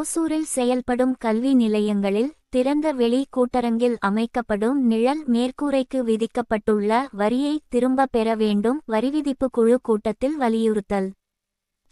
ஓசூரில் செயல்படும் கல்வி நிலையங்களில் திறந்த வெளி கூட்டரங்கில் அமைக்கப்படும் நிழல் மேற்கூரைக்கு விதிக்கப்பட்டுள்ள வரியை திரும்பப் பெற வேண்டும். வரிவிதிப்பு குழு கூட்டத்தில் வலியுறுத்தல்.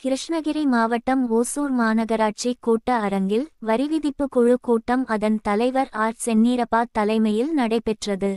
கிருஷ்ணகிரி மாவட்டம் ஓசூர் மாநகராட்சி கூட்ட அரங்கில் வரிவிதிப்பு குழு கூட்டம் அதன் தலைவர் ஆர் சென்னீரப்பா தலைமையில் நடைபெற்றது.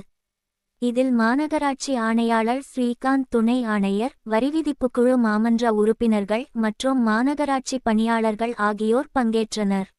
இதில் மாநகராட்சி ஆணையாளர் ஸ்ரீகாந்த், துணை ஆணையர், வரிவிதிப்புக்குழு மாமன்ற உறுப்பினர்கள் மற்றும் மாநகராட்சி பணியாளர்கள் ஆகியோர் பங்கேற்றனர்.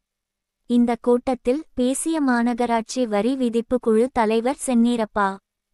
இந்த கூட்டத்தில் பேசிய மாநகராட்சி வரி விதிப்பு குழு தலைவர் சென்னீரப்பா,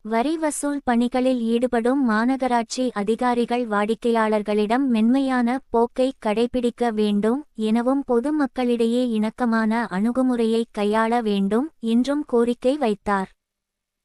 வரி வசூல் பணிகளில் ஈடுபடும் மாநகராட்சி அதிகாரிகள் வாடிக்கையாளர்களிடம் மென்மையான போக்கை கடைபிடிக்க வேண்டும் எனவும் பொதுமக்களிடையே இணக்கமான அணுகுமுறையை கையாள வேண்டும் என்றும் கோரிக்கை வைத்தார்.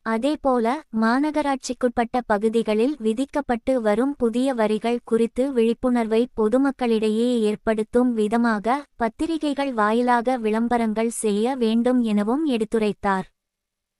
அதேபோல மாநகராட்சிக்குட்பட்ட பகுதிகளில் விதிக்கப்பட்டு வரும் புதிய வரிகள் குறித்து விழிப்புணர்வை பொதுமக்களிடையே ஏற்படுத்தும் விதமாக பத்திரிகைகள் வாயிலாக விளம்பரங்கள் செய்ய வேண்டும் எனவும் எடுத்துரைத்தார்.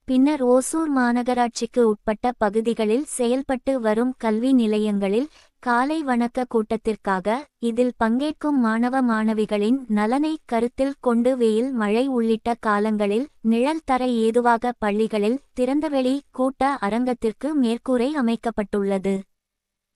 பின்னர் ஓசூர் மாநகராட்சிக்கு உட்பட்ட பகுதிகளில் செயல்பட்டு வரும் கல்வி நிலையங்களில் காலை வணக்க கூட்டத்திற்காக இதில் பங்கேற்கும் மாணவ மாணவிகளின் நலனை கருத்தில் கொண்டு வெயில், மழை உள்ளிட்ட காலங்களில் நிழல் தர ஏதுவாக பள்ளிகளில் திறந்தவெளி கூட்ட அரங்கத்திற்கு மேற்கூரை அமைக்கப்பட்டுள்ளது.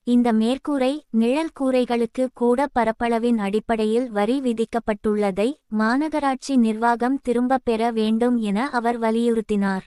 இந்த மேற்கூரை நிழல் கூரைகளுக்கு கூட பரப்பளவின் அடிப்படையில் வரி விதிக்கப்பட்டுள்ளதை மாநகராட்சி நிர்வாகம் திரும்பப் பெற வேண்டும் என அவர் வலியுறுத்தினார்.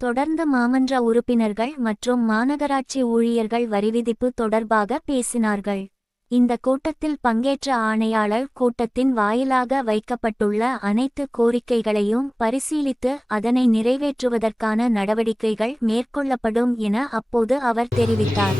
தொடர்ந்து மாமன்ற உறுப்பினர்கள் மற்றும் மாநகராட்சி ஊழியர்கள் வரிவிதிப்பு தொடர்பாக பேசினார்கள். இந்த கூட்டத்தில் பங்கேற்ற ஆணையாளர் கூட்டத்தின் வாயிலாக வைக்கப்பட்டுள்ள அனைத்து கோரிக்கைகளையும் பரிசீலித்து அதனை நிறைவேற்றுவதற்கான நடவடிக்கைகள் மேற்கொள்ளப்படும் என அப்போது அவர் தெரிவித்தார்.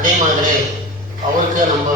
அதே மாதிரி அவருக்கு நம்ம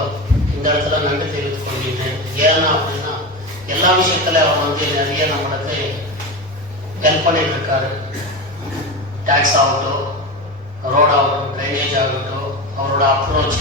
இந்த இடத்துல நன்றி தெரிவித்துக் கொள்கிறேன். ஏன்னா அப்படின்னா எல்லா விஷயத்துல அவர் வந்து நிறைய நம்மளுக்கு ஹெல்ப் பண்ணிட்டு இருக்காரு. டாக்ஸ் ஆகட்டும், ரோட் ஆகட்டும், ட்ரைனேஜ் ஆகட்டும், அவரோட அப்ரோச்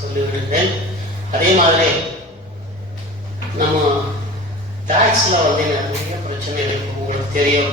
சொல்லிவிடுகிறேன். அதே மாதிரி நம்ம டாக்ஸ்ல வந்து நிறைய பிரச்சனை இருக்கு, உங்களுக்கு தெரியும்.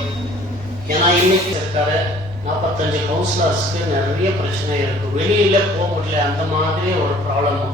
ஏன்னா இன்னைக்கு இருக்காரு 45 கவுன்சிலர்ஸ்க்கு நிறைய பிரச்சனை இருக்கு, வெளியில போக முடியல, அந்த மாதிரி ஒரு ப்ராப்ளம்.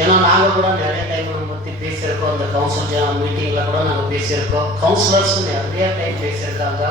ஏன்னா நாங்கள் கூட நிறைய டைம் நம்ம பற்றி பேசியிருக்கோம், அந்த கவுன்சில் மீட்டிங்கில் கூட நாங்கள் பேசியிருக்கோம். கவுன்சிலர்ஸ் நிறைய டைம் பேசியிருக்காங்க.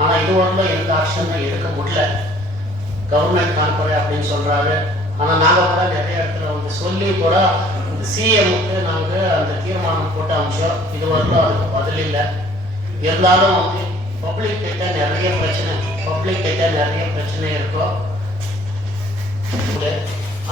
ஆனால் இது வரலாம் எந்த ஆக்ஷனும் எடுக்க முடியல. கவர்மெண்ட் கான்ஃபரே அப்படின்னு சொல்கிறாரு. ஆனால் நாங்கள் கூட நிறைய இடத்துல வந்து சொல்லி கூட இந்த சிஎம்முக்கு நாங்கள் அந்த தீர்மானம் போட்டு அமிச்சோம். இது வரலாம் அதுக்கு பதில் இல்லை. இருந்தாலும் வந்து பப்ளிக் கிட்ட நிறைய பிரச்சனை இருக்கும்.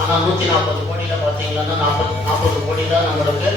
ஆனால் 140 கோடியில் பார்த்தீங்கன்னா 40 கோடி தான் நம்மளுக்கு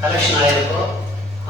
கலெக்ஷன் ஆகிருக்கும்.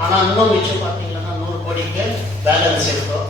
ஆனால் இன்னும் மிச்சம் பார்த்தீங்கன்னா 100 கோடிக்கு பேலன்ஸ் இருக்கும்.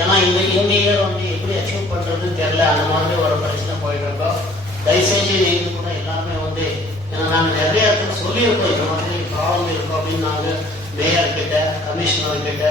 ஏன்னா இந்த இயர் வந்து எப்படி அச்சீவ் பண்ணுறதுன்னு தெரியல, அந்த மாதிரி ஒரு பிரச்சனை போயிட்டு இருக்கோம். தயவுசெய்து நீங்கள் கூட எல்லாமே வந்து, ஏன்னா நாங்கள் நிறைய இடத்துல சொல்லியிருக்கோம் இந்த மாதிரி ப்ராப்ளம் இருக்கும் அப்படின்னு. நாங்கள் மேயர்கிட்ட, கமிஷனர்கிட்ட,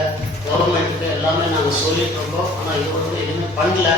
கவர்மெண்ட்டுக்கு எல்லாமே நாங்கள் சொல்லிட்டு இருக்கோம். ஆனால் இது வந்து எதுவுமே பண்ணல.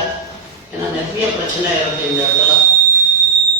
ஏன்னா நிறைய பிரச்சனை இருக்குது இந்த இடத்துல.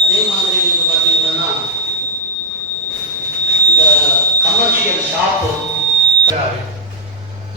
அதே மாதிரி நீங்க பாத்தீங்கன்னா இந்த கமர்ஷியல் ஷாப்பு,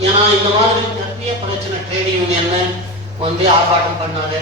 ஏன்னா இந்த மாதிரி நிறைய பிரச்சனை. ட்ரேட் யூனியன் வந்து ஆர்ப்பாட்டம் பண்ணாரு.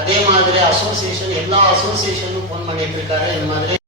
அதே மாதிரி அசோசியேஷன், எல்லா அசோசியேஷனும் போன் பண்ணிட்டு இருக்காரு. இந்த மாதிரி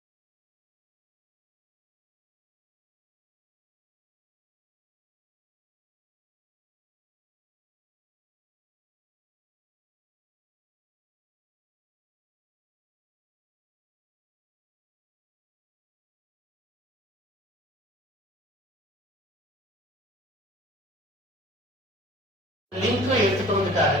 லிங்க் எடுத்துட்டு வந்துட்டாரு.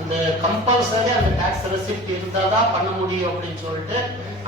அந்த கம்பல்சரி அந்த டாக்ஸ் ரெசிப்ட் இருந்தால் தான் பண்ண முடியும் அப்படின்னு சொல்லிட்டு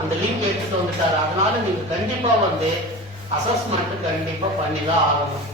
அந்த லிங்க் எடுத்துட்டு வந்துட்டாரு. அதனால நீங்க கண்டிப்பா வந்து அசஸ்மெண்ட் கண்டிப்பா பண்ணி தான் ஆகணும்.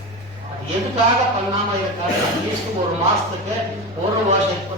அது எதுக்காக பண்ணாம இருக்காரு? அட்லீஸ்ட் ஒரு மாசத்துக்கு ஒரு வருஷம் இப்போ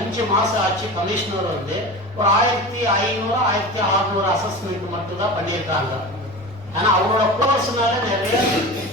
5 மாசம் ஆச்சு. கமிஷனர் வந்து ஒரு 1500 1600 அசஸ்மெண்ட் மட்டும் தான் பண்ணியிருக்காங்க. ஆனா அவரோட கோர்ஸ்னால நிறைய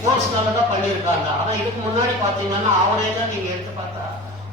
கோர்ஸ்னால தான் பண்ணியிருக்காங்க. ஆனா இதுக்கு முன்னாடி பாத்தீங்கன்னா அவரே தான் நீங்க எடுத்து பார்த்தா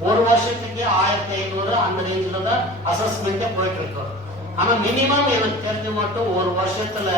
ஒரு வருஷத்துக்கு 1500 அந்த ரேஞ்சில தான் அசஸ்மெண்டே போயிட்டு இருக்கோம். ஆனா மினிமம் எனக்கு தெரிஞ்ச மட்டும் ஒரு வருஷத்துல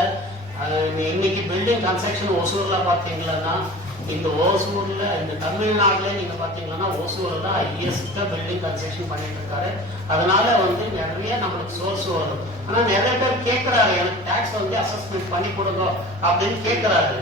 இன்னைக்கு பில்டிங் கன்ஸ்ட்ரக்ஷன் ஒசூர்ல பாத்தீங்கன்னா இந்த ஓசூர்ல இந்த தமிழ்நாட்டுல நீங்க பாத்தீங்கன்னா ஓசூர்ல தான் ஹையஸ்டா பில்டிங் கன்ஸ்ட்ரக்ஷன் பண்ணிட்டு இருக்காரு. அதனால வந்து நிறைய நம்மளுக்கு சோர்ஸ் வரும். ஆனா நிறைய பேர் கேட்கிறாரு, எனக்கு டாக்ஸ் வந்து அசஸ்மெண்ட் பண்ணி கொடுங்க அப்படின்னு கேட்கிறாரு.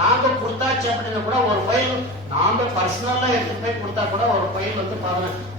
நாங்க கொடுத்தாச்சு அப்படின்னு கூட ஒரு ஃபைல் நாம பர்சனலா எடுத்து போய் கொடுத்தா கூட ஒரு ஃபைல் வந்து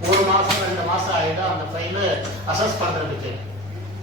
1 மாசம் 2 மாசம் ஆயிடும் அந்த ஃபைல் அசஸ் பண்றதுக்கு.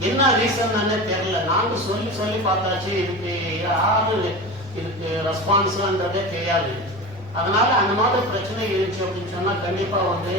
என்ன ரீசன் தெரியல. நாங்க சொல்லி பார்த்தாச்சு, இதுக்கு யாரு இதுக்கு ரெஸ்பான்ஸ்ன்றதே தெரியாது. அதனால அந்த மாதிரி பிரச்சனை இருந்துச்சு அப்படின்னு சொன்னா கண்டிப்பா வந்து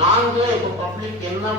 நாங்க இப்போ பப்ளிக் என்ன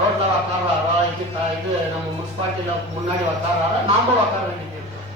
ரோட்ல உக்காடுறாரோ இது நம்ம முனிசிபாலிட்டியில முன்னாடி உக்காடுறாரோ நாம உக்கார வேண்டியது இருக்கும்.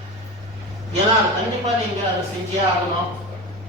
ஏன்னா கண்டிப்பா நீங்க அதை செஞ்சே ஆகணும்.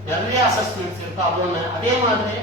நிறைய அசஸ்மெண்ட்ஸ் இருக்கு அவ்வளோன்னு. அதே மாதிரி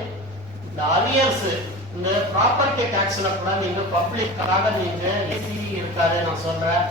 இந்த அரியர்ஸ் இந்த ப்ராப்பர்ட்டி டாக்ஸ்ல கூட நீங்க பப்ளிக்காக நீங்க ஏசி இருக்காரு, நான் சொல்றேன்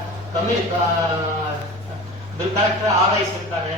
கலெக்டர் ஆர்ஐஸ் இருக்காரு,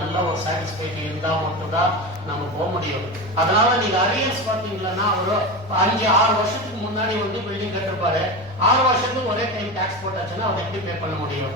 நல்ல ஒரு சாட்டிஸ்ஃபைட் இருந்தா மட்டும்தான் நம்ம போக முடியும். அதனால நீங்க அரியர்ஸ் பாத்தீங்கன்னா ஒரு 5-6 வருஷத்துக்கு முன்னாடி வந்து பில்டிங் கட்டிருப்பாரு. 6 வருஷத்துக்கு ஒரே டைம் டாக்ஸ் போட்டாச்சுன்னா அதை எப்படி பே பண்ண முடியும்?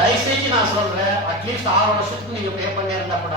தயவுசெய்து நான் சொல்றேன், அட்லீஸ்ட் 6 வருஷத்துக்கு நீங்க பே பண்ணி இருந்தா கூட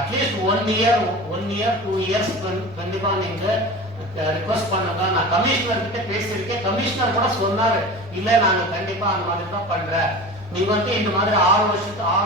அட்லீஸ்ட் 1 இயர் 2 இயர்ஸ் கண்டிப்பா நீங்க ரிக்வஸ்ட் பண்ணுங்க. நான் கமிஷனர் கிட்ட பேசியிருக்கேன். கமிஷனர் கூட சொன்னாரு, இல்ல நாங்க கண்டிப்பா அந்த மாதிரி தான் பண்றேன். நீங்க வந்து இந்த மாதிரி 6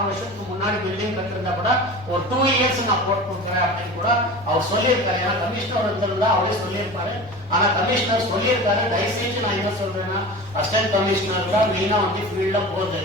வருஷத்துக்கு முன்னாடி பில்டிங் கட்டிருந்தா கூட ஒரு 2 இயர்ஸ் நான் போட்டு கொடுக்குறேன் அப்படின்னு கூட அவர் சொல்லியிருக்காரு. ஏன்னா கமிஷனர் இருந்தா அவரே சொல்லியிருப்பாரு. ஆனா கமிஷனர் சொல்லியிருக்காரு. தயவுசெய்து நான் என்ன சொல்றேன்னா அசிஸ்டன்ட் கமிஷனர் தான் மெயினா வந்து ஃபீல்ட்ல போகுது.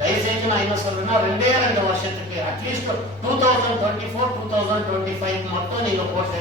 தயவுசெய்து நான் என்ன சொல்றேன்னா 2 வருஷத்துக்கு அட்லீஸ்ட் 2024 2025 மட்டும் நீங்க போட்டு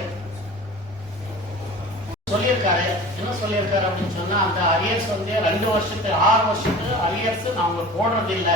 சொல்லியிருக்காரு. என்ன சொல்லியிருக்காரு அப்படின்னு சொன்னா அந்த அரியர்ஸ் வந்து 2 வருஷத்துக்கு 6 வருஷத்துக்கு அரியர்ஸ் நாங்க போடுறது இல்ல,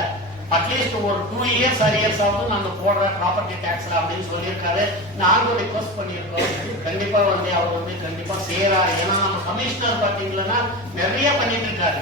அட்லீஸ்ட் ஒரு 2 இயர்ஸ் அரியர்ஸ் ஆகுது நாங்க போடுற ப்ராப்பர்ட்டி டாக்ஸ்ல அப்படின்னு சொல்லியிருக்காரு. நாங்க ரிக்வஸ்ட் பண்ணியிருக்கோம். கண்டிப்பா வந்து அவர் வந்து கண்டிப்பா செய்யறாரு. ஏன்னா நம்ம கமிஷனர் பாத்தீங்கன்னா நிறைய பண்ணிட்டு இருக்காரு.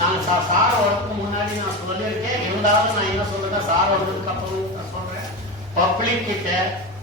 நாங்க சார் வரதுக்கு முன்னாடி நான் சொல்லியிருக்கேன். இருந்தாலும் நான் என்ன சொல்றேன், சார் வந்ததுக்கு அப்புறம் நான் சொல்றேன், பப்ளிக் கிட்ட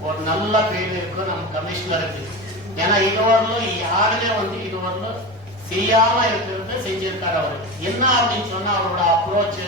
ஒரு நல்ல பேர் இருக்கும் நம்ம கமிஷனருக்கு. ஏன்னா இதுவரையிலும் யாருமே வந்து இதுவரையிலும் செய்யாம இருக்கிறது செஞ்சிருக்காரு அவரு. என்ன அப்படின்னு சொன்னா அவரோட அப்ரோச்,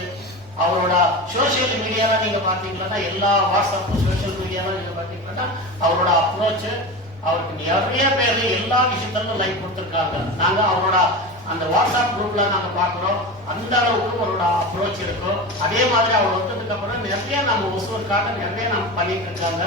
அவரோட சோசியல் மீடியால நீங்க பாத்தீங்கன்னா எல்லா வாட்ஸ்அப் சோசியல் மீடியால நீங்க பாத்தீங்கன்னா அவரோட அப்ரோச், அவருக்கு நிறைய பேர் எல்லா விஷயத்திலும் லைக் கொடுத்துருக்காங்க. நாங்க அவரோட அந்த வாட்ஸ்அப் குரூப்ல நாங்க பாக்குறோம். அந்த அளவுக்கு அவரோட அப்ரோச் இருக்கும். அதே மாதிரி அவர் வந்ததுக்கு அப்புறம் நிறைய நம்ம ஒசூருக்காக நிறைய நம்ம பண்ணிட்டு இருக்காங்க.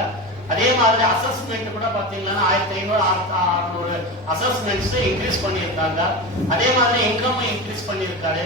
அதே மாதிரி அசஸ்மெண்ட் கூட பாத்தீங்கன்னா 1500-1600 அசஸ்மெண்ட்ஸ் இன்க்ரீஸ் பண்ணியிருக்காங்க. அதே மாதிரி இன்கமும் இன்க்ரீஸ் பண்ணியிருக்காரு.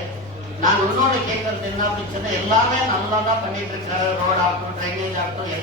நாங்க இன்னொன்று கேட்கறது என்ன அப்படின்னு சொன்னா எல்லாமே நல்லா தான் பண்ணிட்டு இருக்காரு. ரோட் ஆகட்டும், ட்ரைனேஜ் ஆகட்டும்,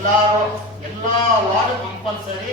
எல்லா வார்டு கம்பல்சரி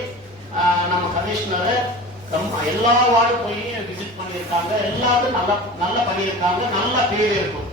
நம்ம கமிஷனர் எல்லா வார்டு போய் விசிட் பண்ணியிருக்காங்க. எல்லாரும் நல்லா பண்ணியிருக்காங்க. நல்ல பேர் இருக்கும்.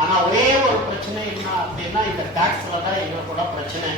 ஆனா ஒரே ஒரு பிரச்சனை என்ன அப்படின்னா இந்த டாக்ஸ்ல தான் எங்களோட பிரச்சனை.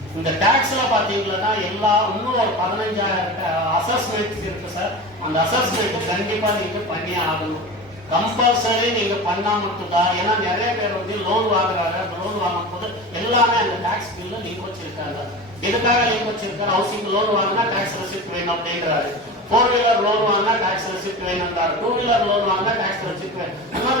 இந்த டாக்ஸ்ல பாத்தீங்கன்னா இன்னும் ஒரு 15,000 அசஸ்மெண்ட்ஸ் இருக்கு சார். அந்த அசஸ்மெண்ட் கண்டிப்பா நீங்க பண்ணி ஆகணும். கம்பல்சரி நீங்க பண்ணா மட்டும்தான். ஏன்னா நிறைய பேர் வந்து லோன் வாங்குறாங்க. லோன் வாங்கும் போது எல்லாமே அந்த டாக்ஸ் பில்ல லிங்க் வச்சிருக்காங்க. எதுக்காக லிங்க் வச்சிருக்காரு? ஹவுசிங் லோன் வாங்கினா டாக்ஸ் ரெசிப்ட் வேணும் அப்படின்றாரு. 4 வீலர் லோன் வாங்கினா டாக்ஸ் ரெசிப்ட் வேணும்ன்றாரு. 2 வீலர் லோன் வாங்கினா டாக்ஸ் ரெசிப்ட் வேணும். அதனால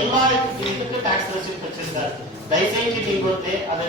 எல்லா இதுக்கு டாக்ஸ் ரெசிப்ட் வச்சிருக்காரு. தயவுசெய்து நீங்க வந்து அது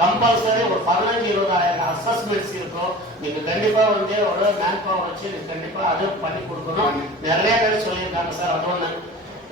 கம்பல்சரி ஒரு 15,000-20,000 அசஸ்மெண்ட்ஸ் இருக்கும். நீங்க கண்டிப்பா வந்து ஒரு மேன் பவர் வச்சு நீங்க கண்டிப்பா அது பண்ணி கொடுக்கணும். நிறைய பேர் சொல்லியிருக்காங்க சார். அது ஒண்ணு.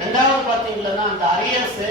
2வது பாத்தீங்கன்னா அந்த அரியர்ஸ்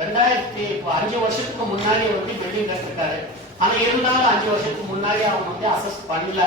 5 வருஷத்துக்கு முன்னாடி வந்து பில்டிங் கட்டிருக்காரு. ஆனா இருந்தாலும் 5 வருஷத்துக்கு முன்னாடி அவங்க வந்து அசஸ் பண்ணல.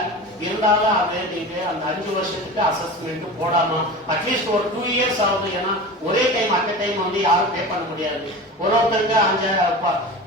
இருந்தாலும் அது நீங்க அந்த 5 வருஷத்துக்கு அசஸ்மெண்ட் போடாம அட்லீஸ்ட் ஒரு 2 இயர்ஸ் ஆகுது. ஏன்னா ஒரே டைம் அட் டைம் வந்து யாரும் பே பண்ண முடியாது. ஒருத்தருக்கு 5,000,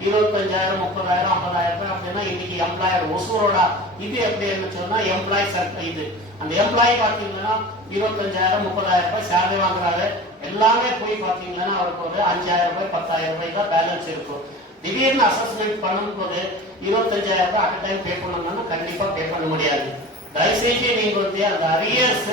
25,000, 30,000, 50,000 அப்படின்னா இன்னைக்கு எம்ப்ளாயர் ஒசூரோட இது எப்படி இருந்துச்சுன்னா எம்ப்ளாய் இது அந்த எம்ப்ளாயி பாத்தீங்கன்னா 25,000, 30,000 சேலரி வாங்குறாரு. எல்லாமே போய் பாத்தீங்கன்னா அவருக்கு ஒரு 5,000, 10,000 தான் பேலன்ஸ் இருக்கும். திடீர்னு அசஸ்மெண்ட் பண்ணும்போது 25,000 அட் டைம் பே பண்ணணும்னா கண்டிப்பா பே பண்ண முடியாது. தயவுசெய்து நீங்க வந்து அந்த அரியர்ஸ்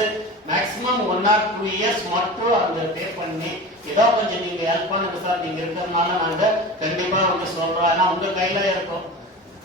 மேக்ஸிமம் 1 or 2 இயர்ஸ் மட்டும் அந்த பே பண்ணி ஏதோ கொஞ்சம் நீங்க ஹெல்ப் பண்ணுங்க சார். நீங்க இருக்கிறதுனால நாங்க கண்டிப்பா வந்து சொல்றோம். ஆனா உங்க கையில இருக்கும்.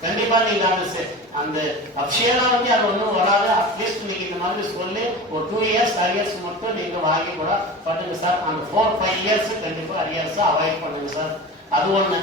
கண்டிப்பா நீங்க அந்த அபிஷேகா வந்து அது ஒன்றும் வராது. அட்லீஸ்ட் நீங்க இந்த மாதிரி சொல்லி ஒரு 2 இயர்ஸ் அரியர்ஸ் மட்டும் நீங்க வாங்கி கூட பண்ணுங்க சார். அந்த 4-5 இயர்ஸ் கண்டிப்பா அரியர்ஸ் அவாய்ட் பண்ணுங்க சார். அது ஒண்ணு.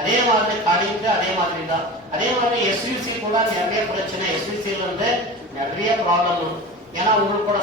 அதே மாதிரி கடைக்கு அதே மாதிரி தான். அதே மாதிரி எஸ்யூசி கூட நிறைய பிரச்சனை. எஸ்யூசியில் வந்து நிறைய ப்ராப்ளம். ஏன்னா உங்களோட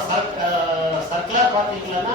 சர்க்குலர் பாத்தீங்கன்னா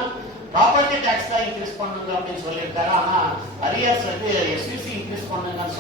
ப்ராப்பர்ட்டி டாக்ஸ் தான் இன்க்ரீஸ் பண்ணுங்க அப்படின்னு சொல்லியிருக்காரு. ஆனா அரியர்ஸ் வந்து எஸ்யூசி இன்க்ரீஸ் பண்ணுங்கன்னு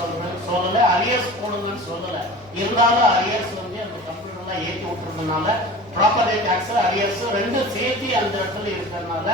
சொல்லல, அரியர்ஸ் போடுங்கன்னு சொல்லல. இருந்தாலும் அரியர்ஸ் வந்து அந்த கம்ப்யூட்டர்லாம் ஏற்றி விட்டுறதுனால ப்ராப்பர்ட்டி டாக்ஸ் அரியர்ஸ் ரெண்டும் சேர்த்து அந்த இடத்துல இருக்கிறதுனால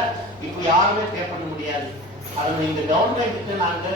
இப்போ யாருமே பே பண்ண முடியாது. அது இந்த கவர்மெண்ட்டுக்கு நாங்க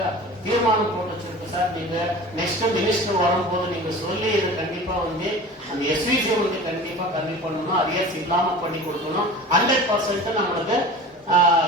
தீர்மானம் போட்டு வச்சிருக்கோம் சார். நீங்க நெக்ஸ்ட் மினிஸ்டர் வரும்போது நீங்க சொல்லி இது கண்டிப்பா வந்து அந்த எஸ்விசி வந்து கண்டிப்பா கம்மி பண்ணணும், அரியர்ஸ் இல்லாம பண்ணி கொடுக்கணும். 100% நம்மளுக்கு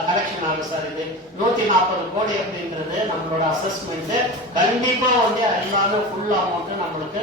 கலெக்ஷன் ஆகும் சார். இது 140 கோடி அப்படின்றது நம்மளோட அசஸ்மெண்ட். கண்டிப்பா வந்து எல்லாமே ஃபுல் அமௌண்ட் நம்மளுக்கு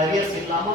அரியர்ஸ் இல்லாம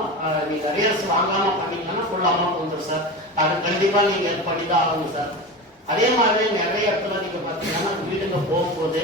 நீங்க அரியர்ஸ் வாங்காம பண்ணீங்கன்னா ஃபுல் அமௌண்ட் வந்துடும் சார். அது கண்டிப்பா நீங்க பண்ணிதான் ஆகணும் சார். அதே மாதிரி நிறைய இடத்துல நீங்க பாத்தீங்கன்னா வீட்டுக்கு போகும்போது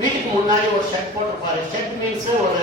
வீட்டுக்கு முன்னாடி ஒரு ஷெட் போட்டிருப்பாரு. ஷெட் மீன்ஸ் ஒரு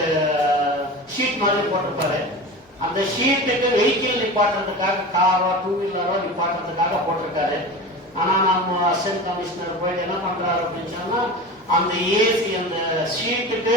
ஷீட் மாதிரி போட்டிருப்பாரு. அந்த ஷீட்டுக்கு வெஹிக்கிள் நிப்பாட்டுறதுக்காக காரோ 2 வீலரோ நிப்பாட்டுறதுக்காக போட்டிருக்காரு. ஆனா நம்ம அசிஸ்டன்ட் கமிஷனர் போயிட்டு என்ன பண்றாரு அப்படின்னு சொன்னா அந்த ஏசி அந்த ஷீட்டுக்கு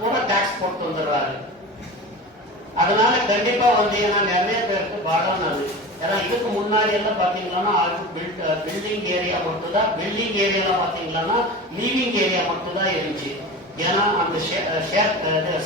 கூட டாக்ஸ் போட்டு வந்துடுறாரு. அதனால கண்டிப்பா வந்து ஏன்னா நிறைய பேருக்கு பாடம் அது. ஏன்னா இதுக்கு முன்னாடி எல்லாம் பாத்தீங்கன்னா பில்டிங் ஏரியா மட்டும் தான், பில்டிங் ஏரியால பாத்தீங்கன்னா லீவிங் ஏரியா மட்டும் தான் இருந்துச்சு. ஏன்னா அந்த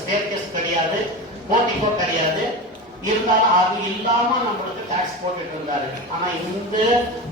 ஸ்டேர்கேஸ் கிடையாது, போர்டிகோ கிடையாது. இருந்தாலும் அது இல்லாம நம்மளுக்கு டாக்ஸ் போட்டுட்டு இருந்தாரு. ஆனா இந்த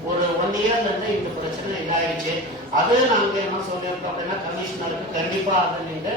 ஒரு 1 இயர்ல இருந்து இந்த பிரச்சனை இதாயிடுச்சு. அது நாங்க என்ன சொல்லியிருக்கோம் அப்படின்னா கமிஷனருக்கு கண்டிப்பா அது நீங்க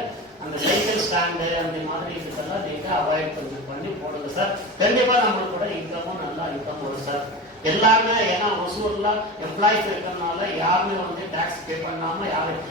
அந்த சைக்கிள் ஸ்டாண்டு அந்த மாதிரி இதுக்கெல்லாம் நீங்க அவாய்ட் பண்ணி போடுங்க சார். கண்டிப்பா நம்மளுக்கு கூட இன்கமும் நல்லா இன்கம் வரும் சார். எல்லாருமே ஏன்னா ஒசூர்ல எம்ப்ளாயிஸ் இருக்கிறதுனால யாருமே வந்து டாக்ஸ் பே பண்ணாம யாரும்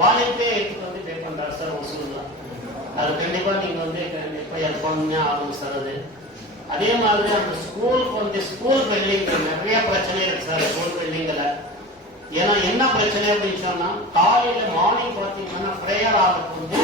வாலண்டியர் எடுத்துட்டு வந்து பே பண்றாரு சார் ஒசூர்ல. அது கண்டிப்பா நீங்க வந்து கண்டிப்பா ஹெல்ப் பண்ணே ஆகும் சார். அது அதே மாதிரி அந்த ஸ்கூலுக்கு வந்து ஸ்கூல் பில்டிங் நிறைய பிரச்சனை இருக்கு சார். ஸ்கூல் பில்டிங்ல ஏன்னா என்ன பிரச்சனை அப்படின்னு சொன்னா காலையில மார்னிங் பாத்தீங்கன்னா பிரேயர் ஆளுக்கு வந்து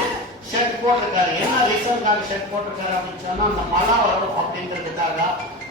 ஷெட் போட்டிருக்காரு. என்ன ரீசனுக்காக ஷெட் போட்டிருக்காரு அப்படின்னு சொன்னா அந்த மழை வரும் அப்படின்றதுக்காக,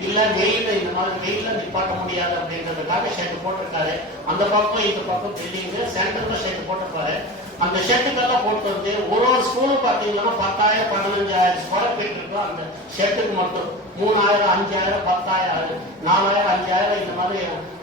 இல்ல வெயில இந்த மாதிரி வெயில நிப்பாட்ட முடியாது அப்படின்றதுக்காக ஷெட் போட்டிருக்காரு. அந்த பக்கம் இந்த பக்கம் பில்டிங் சென்டர்ல ஷெட் போட்டிருப்பாரு. அந்த ஷெட்டுக்கெல்லாம் போட்டு வந்து ஒரு ஸ்கூலும் பாத்தீங்கன்னா 10,000, 15,000 ஸ்கொயர் ஃபீட் இருக்கும். அந்த ஷெட்டுக்கு மட்டும் 3,000, 5,000, 10,000, 4,000, 5,000 இந்த மாதிரி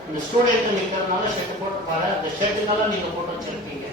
இந்த ஸ்டூடெண்ட் நிக்கிறதுனால ஷெட் போட்டுப்பாரு. அந்த ஷெட்டுக்கெல்லாம் நீங்க போட்டு வச்சிருக்கீங்க.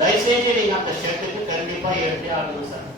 தயவுசெய்து நீங்க அந்த ஷெட்டுக்கு கண்டிப்பா எடுத்தே ஆகணும் சார்.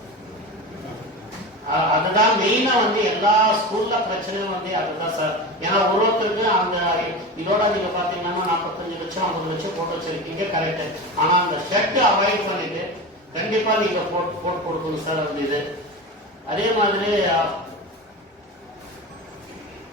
அதுதான் மெயினா வந்து எல்லா ஸ்கூல்ல பிரச்சனையும் வந்து அதுதான் சார். ஏன்னா ஒருத்தருக்கு அந்த இதோட நீங்க பாத்தீங்கன்னா 45 லட்சம் 50 லட்சம் போட்டு வச்சிருக்கீங்க கரெக்ட். ஆனா அந்த ஷெட் அவாய்ட் பண்ணிட்டு கண்டிப்பா நீங்க போட்டு கொடுக்கணும் சார். அது இது அதே மாதிரி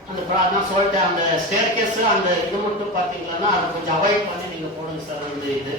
அந்த நான் சொல்லிட்டேன் அந்த ஸ்டேர்கேஸ் அந்த இது மட்டும் பாத்தீங்கன்னா அது கொஞ்சம் அவாய்ட் பண்ணி நீங்க போடுங்க சார். அந்த இது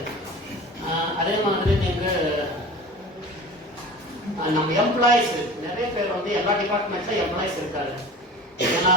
அதே மாதிரி நீங்க நம்ம எம்ப்ளாயிஸ் நிறைய பேர் வந்து எல்லா டிபார்ட்மெண்ட்ல எம்ப்ளாயிஸ் இருக்காரு. ஏன்னா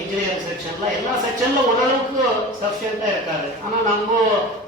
இன்ஜினியரிங் செக்ஷன்ல எல்லா செக்ஷன்ல ஓரளவுக்கு சஃபிஷியண்டா இருக்காரு. ஆனா நம்ம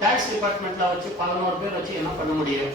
டாக்ஸ் டிபார்ட்மெண்ட்ல வச்சு 11 பேர் வச்சு என்ன பண்ண முடியும்?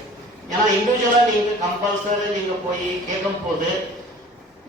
ஏன்னா இண்டிவிஜுவலா நீங்க கம்பல்சரி நீங்க போய் கேட்கும் போது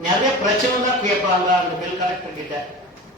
நிறைய பிரச்சனை தான் கேட்பாங்க அந்த பில் கலெக்டர் கிட்ட.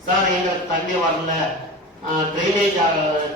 சார் எங்களுக்கு தண்ணி வரல, ட்ரைனேஜ்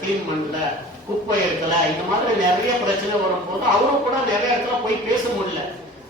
கிளீன் பண்ணல, குப்பை எடுக்கல, இந்த மாதிரி நிறைய பிரச்சனை வரும்போது அவரும் கூட நிறைய இடத்துல போய் பேச முடியல.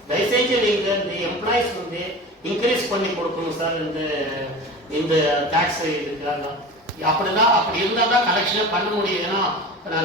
தயவுசெய்து நீங்க இந்த எம்ப்ளாயிஸ் வந்து இன்க்ரீஸ் பண்ணி கொடுக்கணும் சார். இந்த டாக்ஸ் இதுக்காக அப்படிதான் அப்படி இருந்தா தான் கலெக்ஷனே பண்ண முடியும். ஏன்னா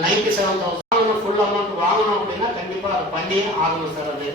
97,000 ஃபுல் அமௌண்ட் வாங்கணும் அப்படின்னா கண்டிப்பா அதை பண்ணி ஆகணும் சார். அது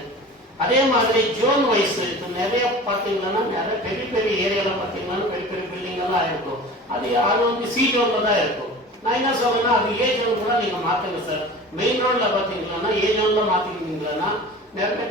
அதே மாதிரி ஜோன் வைஸ் இப்போ நிறைய பார்த்தீங்கன்னா நிறைய பெரிய பெரிய ஏரியாவில் பார்த்தீங்கன்னா பெரிய பெரிய பில்டிங் எல்லாம் இருக்கும். அது வந்து சி ஜோன்ல தான் இருக்கும். நான் என்ன சொல்றேன்னா அது ஏ ஜோன் கூட நீங்க மாத்துங்க சார். மெயின் ரோட்ல பார்த்தீங்கன்னா ஏ ஜோன்ல மாத்திக்கிட்டீங்கன்னா நிறைய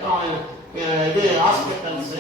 இது ஹாஸ்பிட்டல்ஸ்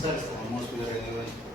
சார் ஆல்மோஸ்ட்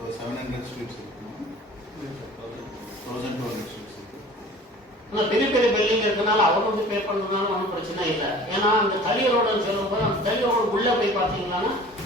700 ஸ்ட்ரீட்ஸ் இருக்கும். 1200 ஸ்ட்ரீட்ஸ். பெரிய பெரிய பில்டிங் இருக்கனால அவங்க வந்து பே பண்றதுனால ஒன்றும் பிரச்சனை இல்லை. ஏன்னா அந்த தளி ரோடுன்னு சொல்லும்போது அந்த தளி ரோடு உள்ள போய் பார்த்தீங்கன்னா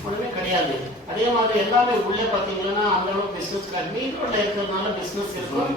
ஒன்றுமே கிடையாது. அதே மாதிரி எல்லாமே உள்ளே பார்த்தீங்கன்னா அந்த அளவுக்கு பிஸ்னஸ் மெயின் ரோட்ல இருக்கிறதுனால பிஸ்னஸ் இருக்கும்.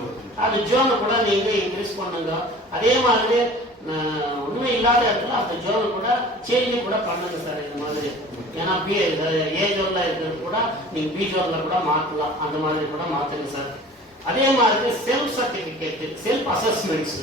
அந்த ஜோனை கூட நீங்க இன்க்ரீஸ் பண்ணுங்க. அதே மாதிரி ஒண்ணுமே இல்லாத இடத்துல அந்த ஜோனை கூட சேஞ்சிங் கூட பண்ணுங்க சார். இந்த மாதிரி ஏன்னா ஏ ஜோன்ல இருக்கிறது கூட நீங்க பி ஜோன்ல கூட மாற்றலாம். அந்த மாதிரி கூட மாத்துங்க சார். அதே மாதிரி செல்ஃப் சர்டிபிகேட் செல்ஃப் அசஸ்மெண்ட்ஸ்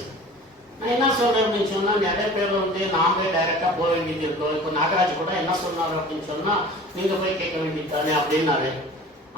நான் என்ன சொல்றேன் அப்படின்னு சொன்னா நிறைய பேர் வந்து நாமளே டைரக்டா போக வேண்டியது இருக்கும். இப்போ நாகராஜ் கூட என்ன சொன்னாரு அப்படின்னு சொன்னா நீங்க போய் கேட்க வேண்டியது தானே அப்படின்னாரு.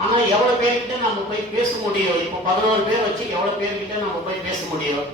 ஆனா எவ்வளவு பேர்கிட்ட நம்ம போய் பேச முடியும்? இப்போ 11 பேர் வச்சு எவ்வளவு பேர்கிட்ட நம்ம போய் பேச முடியும்?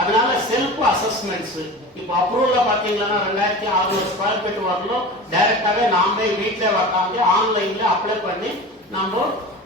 அதனால செல்ஃப் அசஸ்மெண்ட்ஸ் இப்போ அப்ரூவல்ல பாத்தீங்கன்னா 2600 ஸ்கொயர் ஃபீட் வரலும் டைரக்டாவே நாமளே வீட்டுல உட்காந்து ஆன்லைன்ல அப்ளை பண்ணி நம்ம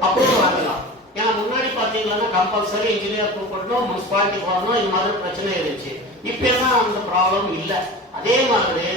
அப்ரூவல் வாங்கலாம். ஏன்னா முன்னாடி பாத்தீங்கன்னா கம்பல்சரி இன்ஜினியர் கூப்பிடணும், முனிசிபாலிட்டி வரணும், இந்த மாதிரி பிரச்சனை இருந்துச்சு. இப்ப எல்லாம் அந்த ப்ராப்ளம் இல்ல. அதே மாதிரி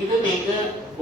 இது நீங்க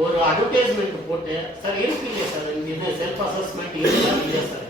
ஒரு அட்வர்டைஸ்மெண்ட் போட்டு சார் இருக்கு இல்லையா சார் இது செல்ஃப் அசஸ்மெண்ட் இல்லையா சார்?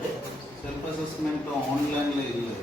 செல்ஃப் அசஸ்மெண்ட் ஆன்லைன்ல இல்லை.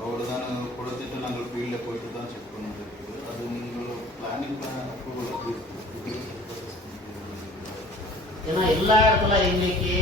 அவ்வளோதான் கொடுத்துட்டு நாங்கள் ஃபீல்டில் போயிட்டு தான் செக் பண்ணிட்டு இருக்குது. அது உங்களோட பிளானிங் அப்ரூவல். ஏன்னா எல்லா இடத்துல இன்னைக்கு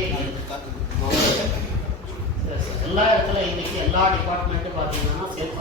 எல்லா டிபார்ட்மெண்ட்டும் பார்த்தீங்கன்னா செல்ஃப்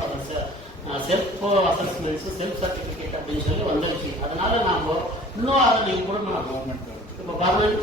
அசஸ்மெண்ட்ஸ் செல்ஃப் சர்டிஃபிகேட் அப்படின்னு சொல்லி வந்துருச்சு. அதனால நாம இன்னும் அதை நீங்க கொடுக்கணும். இப்போ கவர்மெண்ட்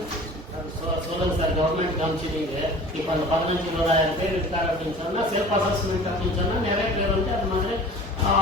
சொல்லுங்க சார், கவர்மெண்ட் காமிச்சிருங்க. இப்போ அந்த 15,000 பேர் இருக்காரு அப்படின்னு சொன்னா செல்ஃப் அசஸ்மெண்ட் அப்படின்னு சொன்னா நிறைய பேர் வந்து அது மாதிரி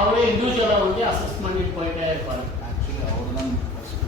அவரே இண்டிவிஜுவலா வந்து அசஸ் பண்ணிட்டு போயிட்டே இருப்பாரு. ஆக்சுவலி அவர் தான்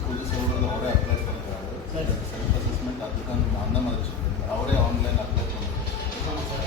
புதுசாக அவரே அப்ளை பண்ணுறாரு. செல்ஃப் அசஸ்மெண்ட் அதுதான் அந்த மாதிரி சொல்லுங்க. அவரே ஆன்லைன் அப்ளை பண்ணுறாரு.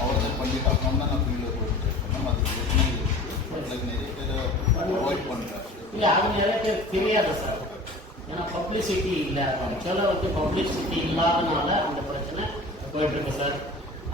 அவரை பண்ணிட்டு அப்புறம் தான் நான் ஃபீல்டில் போயிட்டு இருக்கேன். அதுக்கு நிறைய பேர் அவாய்ட் பண்ணுறாரு. இல்லை அது நிறைய பேர் தெரியாது சார். ஏன்னா பப்ளிசிட்டி இல்லை. ஆக்சுவலாக வந்து பப்ளிசிட்டி இல்லாதனால அந்த பிரச்சனை போயிட்டு இருக்கு சார்.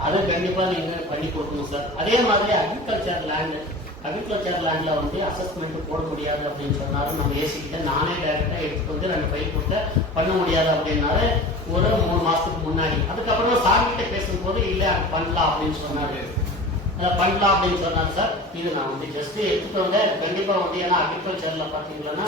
அதை கண்டிப்பாக நீங்கள் பண்ணி கொடுக்கணும் சார். அதே மாதிரி அக்ரிகல்ச்சர் லேண்டில் வந்து அசஸ்மெண்ட் போட முடியாது அப்படின்னு சொன்னாலும் நம்ம ஏசிக்கிட்ட நானே டைரெக்டாக எடுத்துட்டு வந்து 2 ஃபைல் கொடுத்து பண்ண முடியாது அப்படின்னாரு ஒரு 3 மாதத்துக்கு முன்னாடி. அதுக்கப்புறம் சார்கிட்ட பேசும்போது இல்லை அது பண்ணலாம் அப்படின்னு சொன்னாரு. பண்ணலாம் அப்படின்னு சொன்னாங்க சார். இது நான் வந்து ஜஸ்ட் எடுத்துட்டு வந்தேன். கண்டிப்பாக வந்து ஏன்னா அக்ரிகல்ச்சரில் பார்த்தீங்கன்னா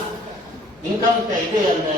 இன்கம் இது அந்த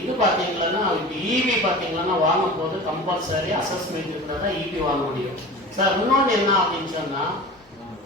இது பார்த்தீங்கன்னா இப்போ இபி பார்த்தீங்கன்னா வாங்கும் போது கம்பல்சரி அசஸ்மெண்ட் இருந்தால் தான் இபி வாங்க முடியும் சார். இன்னொன்று என்ன அப்படின்னு சொன்னா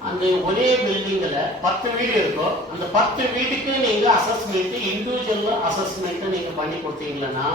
அந்த ஒரே பில்டிங்ல 10 வீடு இருக்கும். அந்த 10 வீட்டுக்கு நீங்க அசஸ்மெண்ட் இண்டிவிஜுவல் அசஸ்மெண்ட் நீங்க பண்ணி கொடுத்தீங்கன்னா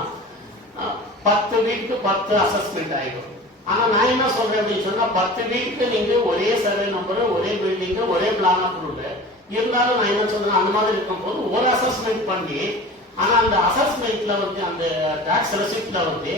10 வீட்டுக்கு 10 அசஸ்மெண்ட் ஆயிடும். ஆனா நான் என்ன சொல்றேன் அப்படின்னு சொன்னா 10 வீட்டுக்கு நீங்க ஒரே சர்வே நம்பர், ஒரே பில்டிங், ஒரே பிளான் அப்ரூவ் இருந்தாலும் நான் என்ன சொல்றேன் அந்த மாதிரி இருக்கும் போது ஒரு அசஸ்மெண்ட் பண்ணி ஆனா அந்த அசஸ்மெண்ட்ல வந்து அந்த டாக்ஸ் ரெசிப்ட்ல வந்து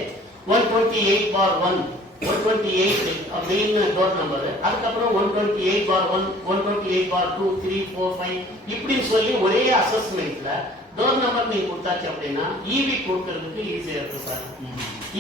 128/1 128 அப்படின்னு டோர் நம்பர், அதுக்கப்புறம் 128/1 128/2 3 4 5 இப்படின்னு சொல்லி ஒரே அசஸ்மெண்ட்ல டோர் நம்பர் நீங்க கொடுத்தாச்சு அப்படின்னா இவி கொடுக்கறதுக்கு ஈஸியா இருக்கு சார்.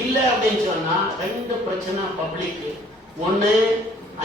இல்ல அப்படின்னு சொன்னா 2 பிரச்சனை பப்ளிக். ஒண்ணு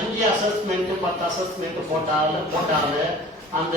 5 அசஸ்மெண்ட் 10 அசஸ்மெண்ட் போட்டாலும் அந்த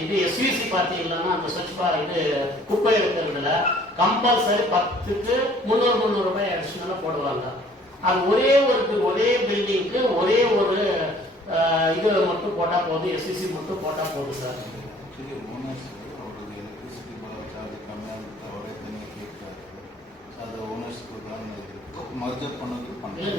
இது எஸ்யூசி பார்த்தீங்கன்னா அந்த ஸ்வச்பா இது குப்பை இருக்கிறதுல கம்பல்சரி 10க்கு 300 ரூபாய் அடிஷனலா போடுவாங்க. அது ஒரே பில்டிங்க்கு ஒரே ஒரு இது மட்டும் போட்டா போதும், எஸ்யூசி மட்டும் போட்டா போதும் சார்.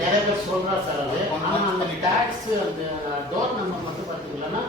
நிறைய பேர் சொல்றா சார் அது. ஆனா அந்த டாக்ஸ் அந்த டோர் நம்பர் மட்டும் பாத்தீங்கன்னா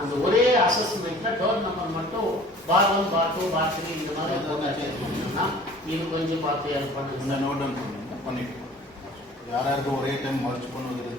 அந்த ஒரே அசஸ்மெண்ட்ல டோர் நம்பர் மட்டும் bar 1 bar 2 bar 3 இந்த மாதிரி போட்டாச்சுன்னா இது கொஞ்சம் பார்த்து ஹெல்ப் பண்ணுங்க. நோட் டவுன் பண்ணிட்டு யாராருக்கு ஒரே டைம் மர்ஜ் பண்ணுவது.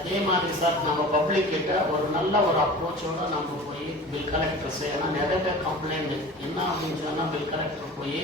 அதே மாதிரி சார் நம்ம பப்ளிக் கிட்ட ஒரு நல்ல ஒரு அப்ரோச்சோட நம்ம போய் பில் கலெக்டர்ஸ், ஏன்னா நிறைய பேர் கம்ப்ளைண்ட் என்ன அப்படின்னு சொன்னா பில் கலெக்டர் போய்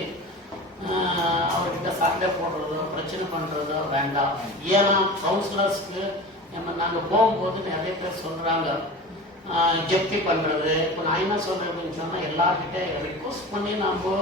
அவர்கிட்ட சண்டை போடுறதோ பிரச்சனை பண்றதோ வேண்டாம். ஏன்னா கவுன்சிலர்ஸ்க்கு நாங்கள் போகும்போது நிறைய பேர் சொல்றாங்க ஜப்தி பண்ணுறது. இப்போ நான் என்ன சொல்கிறேன் அப்படின்னு சொன்னால் எல்லார்கிட்ட ரிக்வஸ்ட் பண்ணி நம்ம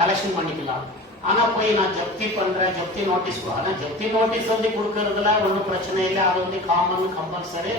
கலெக்ஷன் பண்ணிக்கலாம். ஆனால் போய் நான் ஜப்தி பண்ணுறேன், ஜப்தி நோட்டீஸ், ஆனால் ஜப்தி நோட்டீஸ் வந்து கொடுக்கறதுல ஒன்றும் பிரச்சனை இல்லை. அது வந்து காமன் கம்பல்சரி,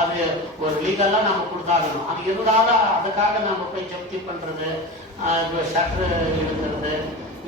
அது ஒரு லீகலாக நம்ம கொடுத்தாகணும். அது இருந்தாலும் அதுக்காக நம்ம போய் ஜப்தி பண்ணுறது, ஷட்டர் எடுக்கிறது,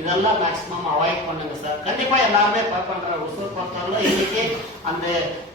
இதெல்லாம் மேக்ஸிமம் அவாய்ட் பண்ணுங்க சார். கண்டிப்பாக எல்லாருமே பண்ணுற ஒசூர் பொறுத்தவரை இன்னைக்கு அந்த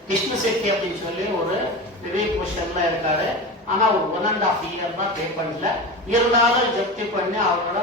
கிருஷ்ண செட்டி அப்படின்னு சொல்லி ஒரு பெரிய பொசிஷன்ல இருக்காரு. ஆனால் ஒரு 1.5 இயர் தான் பே பண்ணல. இருந்தாலும் ஜப்தி பண்ணி அவரோட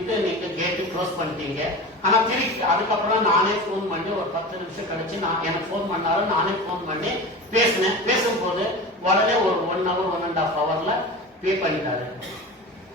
இது நீங்கள் கேட்டு க்ளோஸ் பண்ணிட்டீங்க. ஆனால் திருப்பி அதுக்கப்புறம் நானே ஃபோன் பண்ணி ஒரு 10 நிமிஷம் கழிச்சு எனக்கு ஃபோன் பண்ணாலும் நானே ஃபோன் பண்ணி பேசினேன். பேசும்போது உடனே ஒரு 1 hour 1.5 hourல பே பண்ணிட்டாரு.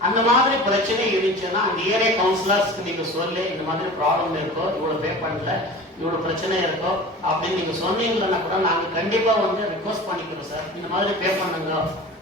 அந்த மாதிரி பிரச்சனை இருந்துச்சுன்னா அந்த ஏரியா கவுன்சிலர்ஸ்க்கு நீங்க சொல்லி இந்த மாதிரி ப்ராப்ளம் இருக்கோ, இவ்வளவு பே பண்ணல, இவ்வளவு பிரச்சனை இருக்கோ அப்படின்னு நீங்க சொன்னீங்கன்னா கூட நாங்க கண்டிப்பா வந்து ரிக்வஸ்ட் பண்ணிக்கிறோம் சார், இந்த மாதிரி பே பண்ணுங்க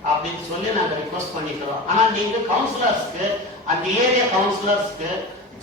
அப்படின்னு சொல்லி நாங்க ரிக்வஸ்ட் பண்ணிக்கிறோம். ஆனா நீங்க கவுன்சிலர்ஸ்க்கு, அந்த ஏரியா கவுன்சிலர்ஸ்க்கு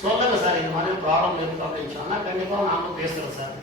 சொல்லுங்க சார், இந்த மாதிரி ப்ராப்ளம் இருக்கு அப்படின்னு சொன்னா கண்டிப்பா நாங்க பேசுறோம் சார்.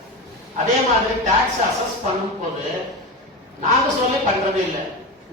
அதே மாதிரி டாக்ஸ் அசஸ் பண்ணும் போது நாங்க சொல்லி பண்றது இல்லை.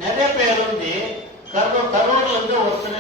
நிறைய பேர் வந்து கரூர்ல இருந்து ஒருத்தர்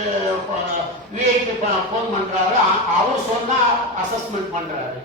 விஐபி போன் பண்றாரு, அவர் சொன்னா அசஸ்மெண்ட் பண்றாரு.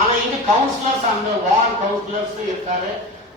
ஆனா இங்க கவுன்சிலர்ஸ், அந்த வார்டு கவுன்சிலர்ஸ் இருக்காரு,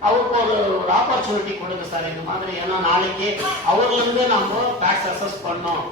அவருக்கு ஒரு ஆப்பர்ச்சுனிட்டி கொடுங்க சார் இந்த மாதிரி. ஏன்னா நாளைக்கு அவர்ல இருந்து நம்ம டாக்ஸ் அசஸ் பண்ணோம்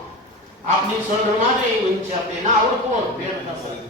அப்படின்னு சொல்ற மாதிரி இருந்துச்சு அப்படின்னா அவருக்கும் ஒரு பேர் தான் சார்.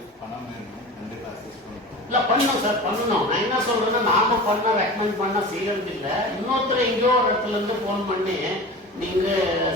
இல்ல பண்ணணும் சார், பண்ணணும். நான் என்ன சொல்றேன்னா நாம பண்ண ரெக்கமெண்ட் பண்ண செய்யறது இல்ல, இன்னொருத்தர் எங்கேயோ ஒரு இடத்துல இருந்து போன் பண்ணி நீங்க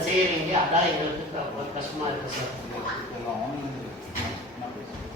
செய்யறீங்க, அதான் எங்களுக்கு கஷ்டமா இருக்கு சார்.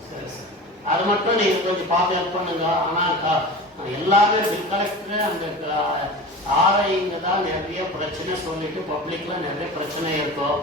சரி சார், அது மட்டும் நீங்க கொஞ்சம் பார்த்து ஹெல்ப் பண்ணுங்க. ஆனா எல்லாமே பில் கலெக்டர் அந்த ஆர்ஐங்க தான் நிறைய பிரச்சனை சொல்லிட்டு பப்ளிக்ல நிறைய பிரச்சனை இருக்கும்.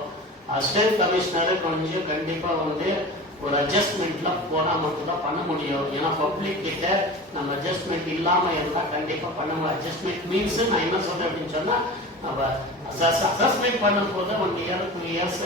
அசிஸ்டன்ட் கமிஷனரு கொஞ்சம் கண்டிப்பா வந்து ஒரு அட்ஜஸ்ட்மெண்ட்ல போனா மட்டும் தான் பண்ண முடியும். ஏன்னா பப்ளிக் கிட்ட நம்ம அட்ஜஸ்ட்மெண்ட் இல்லாம இருந்தா கண்டிப்பா பண்ண முடியும். அட்ஜஸ்ட்மெண்ட் மீன்ஸ் நான் என்ன சொல்றேன் அப்படின்னு சொன்னா, அசஸ்மெண்ட் பண்ணும் போது 1 year 2 years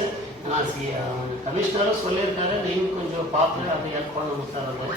கமிஷனரும் சொல்லியிருக்காரு, நீங்க கொஞ்சம் பார்த்து அதை ஹெல்ப் பண்ணணும் சார். அது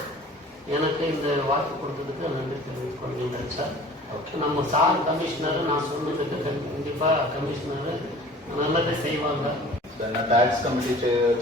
எனக்கு இந்த வாய்ப்பு கொடுத்ததுக்கு நன்றி தெரிவிக்கொள்கிறேன் சார். நம்ம சார் கமிஷனர் நான் சொன்னதுக்கு கண்டிப்பா கமிஷனர் நல்லதே செய்வாங்க. டாக்ஸ் கமிட்டி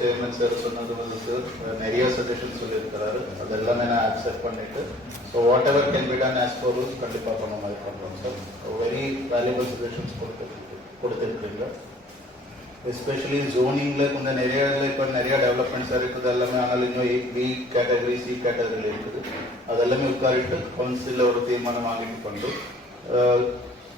சேர்மன் சார் சொன்னது வந்து நிறைய சஜஷன் சொல்லியிருக்கிறாரு, அதெல்லாமே நான் அக்செப்ட் பண்ணிட்டு so what ever can be done as per rules கண்டிப்பாக பண்ண மாதிரி பண்ணுறோம் சார். வெரி வேல்யூபிள் சஜஷன்ஸ் கொடுத்துருக்கீங்க. எஸ்பெஷலி ஜோனிங்கில் கொஞ்சம் நிறைய இப்போ நிறைய டெவலப்மெண்ட்ஸாக இருக்குது எல்லாமே. ஆனால் இன்னும் பி கேட்டகரி சி கேட்டகரியில் இருக்குது, அதெல்லாமே உட்காரிட்டு கவுன்சிலில் ஒரு தீர்மானம் வாங்கிட்டு பண்ணு.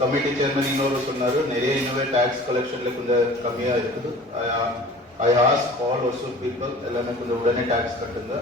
கமிட்டி சேர்மன் இன்னொரு சொன்னார், நிறைய இன்னுமே டேக்ஸ் கலெக்ஷனில் கொஞ்சம் கம்மியாக இருக்குது. I ask all Hosur people எல்லாமே கொஞ்சம் உடனே டேக்ஸ் கட்டுங்க.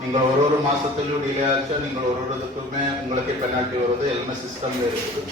நீங்கள் ஒரு மாதத்துலையும் டிலே ஆச்சா நீங்கள் ஒரு இதுக்குமே உங்களுக்கே பெனால்ட்டி வருது, எல்லாமே சிஸ்டம்ல இருக்குது.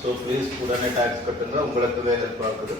ஸோ ப்ளீஸ் உடனே டேக்ஸ் கட்டுங்க, உங்களுக்கு ஹெல்ப் ஆகுது.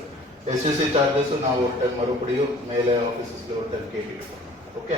எஸ்எஸ்சி சார்ஜஸும் நான் ஒரு டைம் மறுபடியும் மேலே ஆஃபீஸஸில் ஒரு டைம் கேட்டுக்கிட்டோம். Okay,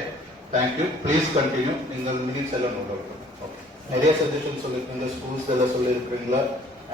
thank you. Please continue. நீங்கள் மினிட்ஸ் எல்லாம் நோட் அவுட் பண்ணுங்க. ஓகே, நிறைய சஜஷன் சொல்லியிருக்கீங்க, ஸ்கூல்ஸ் எல்லாம் சொல்லியிருக்கீங்களா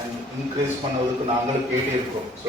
அண்ட் இன்க்ரீஸ் பண்ணுவதற்கு நாங்களும் கேட்டிருக்கோம். So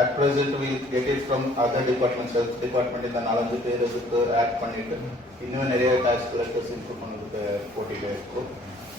at present will get it from other departments. Health department இந்த 4-5 பேர் இதுக்கு ஆட் பண்ணிட்டு இன்னும் நிறைய டேக்ஸ் கலெக்டர்ஸ் இம்ப்ரூவ் பண்ணதுக்கு போட்டிகிட்டே இருக்கும்.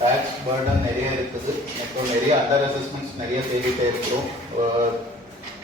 டேக்ஸ் பர்டன் நிறைய இருக்குது, அப்புறம் நிறைய அதர் அசஸ்மெண்ட்ஸ் நிறைய தேடிட்டே இருக்கிறோம்.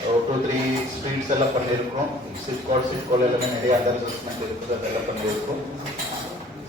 2-3 ஸ்ட்ரீட்ஸ் எல்லாம் பண்ணியிருக்கிறோம். சிட்கால் எல்லாமே நிறைய அதர் அசஸ்மெண்ட் இருக்குது, அதெல்லாம் பண்ணியிருக்கோம்.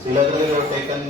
சிலதில் டேக்கன்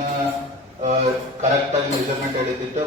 கரெக்டாக மெஷர்மெண்ட் எடுத்துட்டு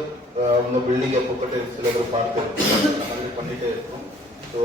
அவங்க பில்டிங் எப்போ கட்டி சிலர் பார்த்து மாதிரி பண்ணிட்டே இருக்கும். ஸோ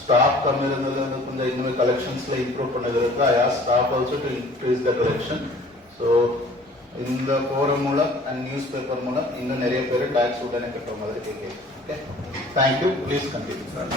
ஸ்டாஃப் கம்மி இருந்தது வந்து கொஞ்சம் இன்னுமே கலெக்ஷன்ஸில் இம்ப்ரூவ் பண்ணது இருக்கு. I ask staff also to increase the collection. So இந்த ஃபோரம் மூலம் அண்ட் நியூஸ் பேப்பர் மூலம் இன்னும் நிறைய பேர் டேக்ஸ் உடனே கட்டுற மாதிரி கேட்குறேன். Okay, thank you. Please continue sir.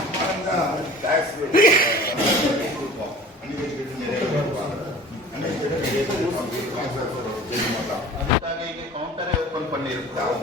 Tax அதுக்காக இங்கே கவுண்டரை ஓப்பன் பண்ணியிருக்கோம்.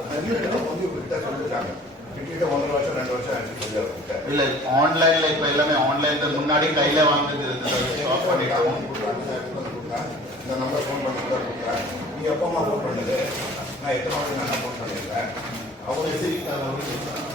இல்லை, ஆன்லைனில் இப்போ எல்லாமே ஆன்லைனில் முன்னாடி கையில் வாங்குறது இருந்தது, ஸ்டாப் பண்ணிட்டோம். இந்த நம்பர் ஃபோன் பண்ணி கூட கொடுக்குறேன். நீங்கள் எப்போமா ஃபோன் பண்ணுது, நான் எத்தனை நாளைக்கு நான் ஃபோன் பண்ணியிருக்கேன். அவங்க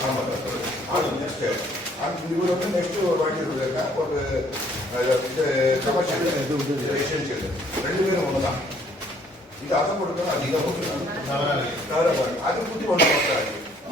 ஆமாம் சார். அது நெக்ஸ்ட்டு இவர் வந்து நெக்ஸ்ட்டு ஒரு வாங்கி இருக்காங்க. ஒரு கமர்ஷியல் எசென்ஷியல் 2 பேரும் ஒன்று தான். இது அசை கொடுக்கணும் அதிகம் தவிர அது குட்டி ஒன்று பார்த்தாங்க.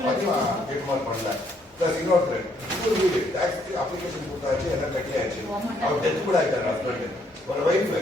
அதையும் கேட்குமாறு பண்ணல. ப்ளஸ் இன்னொருத்தர் இன்னொரு வீடு டேக்ஸ் அப்ளிகேஷன் கொடுத்தாச்சு, எல்லாம் கட்டியாச்சு. அவர் டெத் கூட ஆகிட்டார் ஹஸ்பண்ட். ஒரு ஒய்ஃப்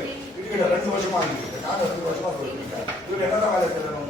கிட்ட 2 வருஷமா ஆகிட்டு நானும் 2 வருஷமா சொல்லிருக்கேன். இவர் என்னதான் வேலை செய்யணும்?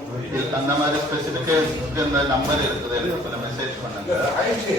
அந்த மாதிரி ஸ்பெசிஃபிக் நம்பர் இருக்குது, எனக்கு மெசேஜ் பண்ணுங்க. ஆயிடுச்சு,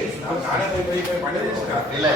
நானே போய் பண்ணிருக்கேன். இல்ல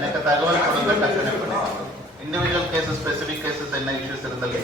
எனக்கு தகவல் கொடுங்க. இண்டிவிஜுவல் கேசஸ் ஸ்பெசிஃபிக் கேசஸ் என்ன இஷ்யூஸ் இருந்தாலும்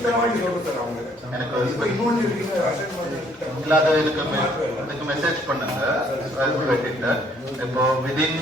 எனக்கு இல்லாத இதுக்கு மெசேஜ் பண்ணுங்க. இப்போ விதின்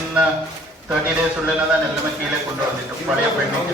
30 days உள்ள தான் எல்லாமே கீழே கொண்டு வந்துட்டோம். பழைய பெண்டிங்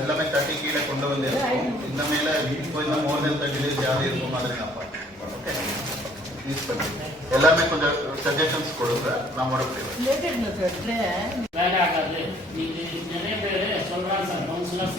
எல்லாமே 30 கீழே கொண்டு வந்துருக்கோம். இந்த மேல இப்போ இன்னும் மோர் தென் 30 days யாரும் இருக்கும் மாதிரி நான் பார்க்கிறேன். ஓகே, யூஸ் பண்ணுங்க. எல்லாமே கொஞ்சம் சஜஷன்ஸ் கொடுங்க. நம்மளோட வேலை ஆகாது. நீங்க நிறைய பேர் சொல்றாங்க சார், கவுன்சிலர்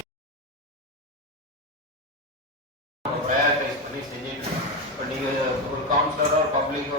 ப்ரையாரிட்டைஸ் பண்ணி செஞ்சுட்டு இருக்கோம். இப்போ நீங்கள் ஒரு கவுன்சிலரோ ஒரு பப்ளிக்கோ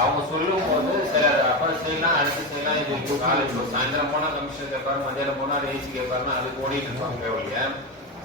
அவங்க சொல்லும் போது சில அப்புறம் செய்யலாம், அடுத்து செய்யலாம். இது இப்போ காலேஜ் சாயந்தரம் போனால் கமிஷனர் கேட்பாரு, மத்தியானம் போனால் ஏசி கேட்பாருன்னா அது ஓடிட்டு இருப்பாங்க. ஒழிய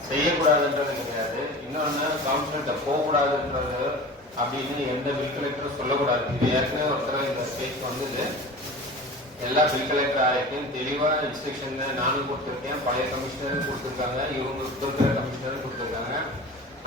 செய்யக்கூடாதுன்றது கிடையாது. இன்னொன்று கவுன்சிலர்கிட்ட போகக்கூடாதுன்றது அப்படின்னு எந்த பில் கலெக்டரும் சொல்லக்கூடாது. இது ஏற்கனவே ஒருத்தர் இந்த கேஸ் வந்தது. எல்லா பில் கலெக்டர் ஆகிட்டும் தெளிவாக இன்ஸ்ட்ரக்ஷன் நானும் கொடுத்துருக்கேன், பழைய கமிஷனரும் கொடுத்துருக்காங்க, இவங்க கொடுக்குற கமிஷனரும் கொடுத்துருக்காங்க.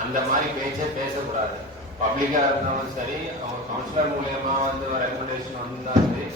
அந்த மாதிரி பேச்சே பேசக்கூடாது. பப்ளிக்காக இருந்தாலும் சரி, அவங்க கவுன்சிலர் மூலயமா வந்து ரெக்கமெண்டேஷன் வந்தாலும் சரி,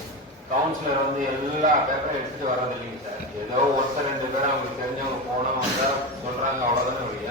கவுன்சிலர் வந்து எல்லா பேப்பரும் எடுத்துகிட்டு வர்றது இல்லைங்க சார். ஏதோ ஒருத்தர் 2 பேர் அவங்களுக்கு தெரிஞ்சவங்க போனோம் வந்தால் சொல்கிறாங்க, அவ்வளோதானே ஒழிய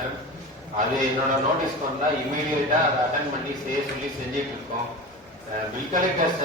அது என்னோட நோட்டீஸ்க்கு வந்தால் இமீடியட்டாக அதை அட்டன் பண்ணி செய்ய சொல்லி செஞ்சுட்டு இருக்கோம். பில் கலெக்டர்ஸ்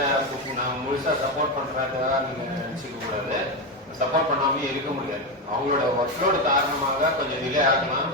நான் முழுசாக சப்போர்ட் பண்ணுறதுக்காக நீங்கள் நினச்சிக்க கூடாது. சப்போர்ட் பண்ணாமே இருக்க முடியாது. அவங்களோட ஒர்க்லோடு காரணமாக கொஞ்சம் டிலே ஆகலாம்.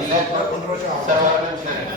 இல்லை சார், ஒரு நிமிஷம் இருங்க.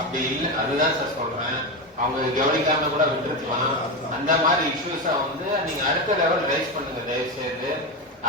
அப்படி இல்லை, அதுதான் சார் சொல்கிறேன். அவங்க கவனிக்காம கூட விட்டுருக்கலாம். அந்த மாதிரி இஷ்யூஸை வந்து நீங்கள் அடுத்த லெவல் ரைஸ் பண்ணுங்க தயவு செய்து.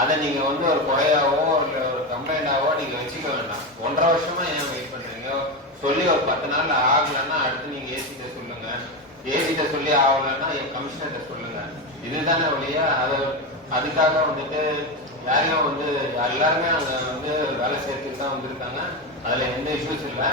அதை நீங்கள் வந்து ஒரு குறையாவோ இல்லை ஒரு கம்ப்ளைண்டாவோ நீங்கள் வச்சுக்க வேண்டாம். 1.5 வருஷமா ஏன் வெயிட் பண்ணுறீங்க? சொல்லி ஒரு 10 நாள் ஆகலைன்னா அடுத்து நீங்கள் ஏசிட்ட சொல்லுங்க. ஏசிட்ட சொல்லி ஆகலைன்னா என் கமிஷனர்கிட்ட சொல்லுங்க. இதுதானே வழிய அதுக்காக வந்துட்டு யாரையும் வந்து எல்லாருமே அங்கே வந்து வேலை செய்யறதுக்கு தான் வந்திருக்காங்க. அதில் எந்த இஷ்யூஸ் இல்லை.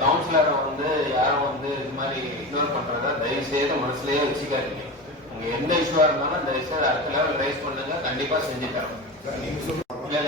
கவுன்சிலரை வந்து யாரும் வந்து இது மாதிரி இக்னோர் பண்ணுறத தயவு செய்து மனசுலேயே வச்சுக்காதீங்க. உங்க எந்த இஷ்யூவா இருந்தாலும் தயவு செய்து அடுத்த லெவல் ரைஸ் பண்ணுங்க, கண்டிப்பா செஞ்சு தரோம்.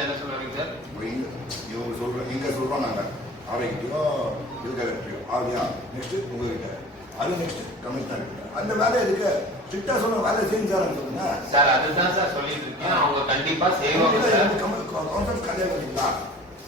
என்ன சொல்றீங்க சார்? இவங்க சொல்றோம், இங்க சொல்றோம் நாங்க ஆவைக்கிட்டயோ இது கலெக்டரையோ ஆவியா நெக்ஸ்ட் உங்ககிட்ட, அது நெக்ஸ்ட் கமிஷனர் கிட்ட. அந்த வேலை எதுக்கு ஸ்ட்ரிக்டா சொல்ற வேலை செஞ்சாருன்னு சொல்லுங்க சார். அதுதான் சார் சொல்லிட்டு இருக்கேன். அவங்க கண்டிப்பா செய்வாங்க சார். கவுன்சிலர் கதையா வரீங்களா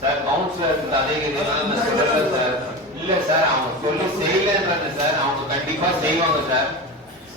சார்? கவுன்சிலருக்கு அதே சொல்லல சார். இல்ல சார், அவங்க சொல்லி செய்யலன்றது சார். அவங்க கண்டிப்பா செய்வாங்க சார்.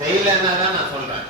செய்யலன்னா தான் நான் சொல்றேன்.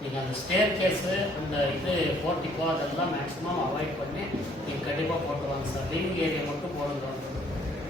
நீங்கள் அந்த ஸ்டேர் கேஸு அந்த இது போர்ட்டிக்கோ அதெல்லாம் மேக்ஸிமம் அவாய்ட் பண்ணி நீங்கள் கண்டிப்பாக போட்டுவாங்க சார். லிவிங் ஏரியா மட்டும் போடுங்க.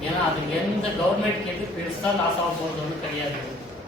ஏன்னா அது எந்த கவர்மெண்ட்க்கு எது பெருசாக லாஸ் ஆக போகிறது ஒன்றும் கிடையாது.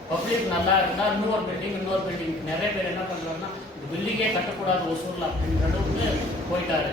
பப்ளிக் நல்லா இருந்தால் இன்னொரு பில்டிங் நிறைய பேர் என்ன பண்ணுறாங்கன்னா இந்த பில்டிங்கே கட்டக்கூடாது ஒசூரில் அப்படின்ற அளவுக்கு போயிட்டாரு.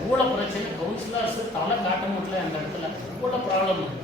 அவ்வளோ பிரச்சனை. கவுன்சிலர்ஸ் தலை காட்ட முடியல அந்த இடத்துல. அவ்வளோ ப்ராப்ளம்.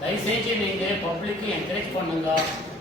தயவுசெய்து நீங்கள் பப்ளிக்கு என்கரேஜ் பண்ணுங்க.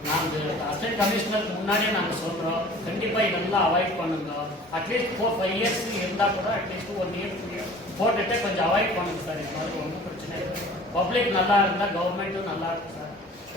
நாங்கள் அசிஸ்டன்ட் கமிஷனருக்கு முன்னாடியே நாங்கள் சொல்கிறோம், கண்டிப்பாக இதெல்லாம் அவாய்ட் பண்ணுங்க. அட்லீஸ்ட் 4-5 இயர்ஸ் இருந்தால் கூட அட்லீஸ்ட் 1 இயர் 2 இயர் போட்டுட்டு கொஞ்சம் அவாய்ட் பண்ணுங்க சார். இது மாதிரி ஒன்றும் பிரச்சனை இல்லை. பப்ளிக் நல்லா இருந்தால் கவர்மெண்ட்டும் நல்லா இருக்கும் சார்.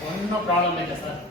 ஒன்றும் ப்ராப்ளம் இல்லை சார்.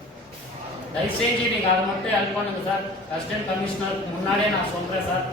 தயவுசெய்து நீங்கள் அதை மட்டும் ஹெல்ப் பண்ணுங்க சார். அசிஸ்டன்ட் கமிஷனருக்கு முன்னாடியே நான் சொல்கிறேன் சார்.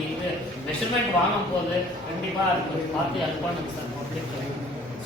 நீங்கள் மெஷர்மெண்ட் வாங்கும் போது கண்டிப்பாக அதுக்கு பார்த்து ஹெல்ப் பண்ணுங்க சார். பப்ளிக்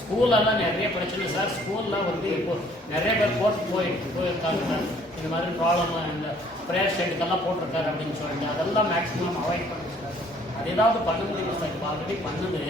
ஸ்கூலெல்லாம் நிறைய பிரச்சனை சார். ஸ்கூலில் வந்து இப்போ நிறைய பேர் போயிருக்காங்க சார். இந்த மாதிரி ப்ராப்ளம் இந்த ப்ரேயர் ஷெட்டுக்கெல்லாம் போட்டிருக்காரு அப்படின்னு சொல்லிட்டு அதெல்லாம் மேக்ஸிமம் அவாய்ட் பண்ணுங்க சார். அது ஏதாவது பண்ண முடியுமா சார்? இப்போ ஆல்ரெடி பண்ணுது.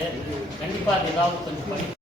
கண்டிப்பாக அது ஏதாவது கொஞ்சம் பண்ணி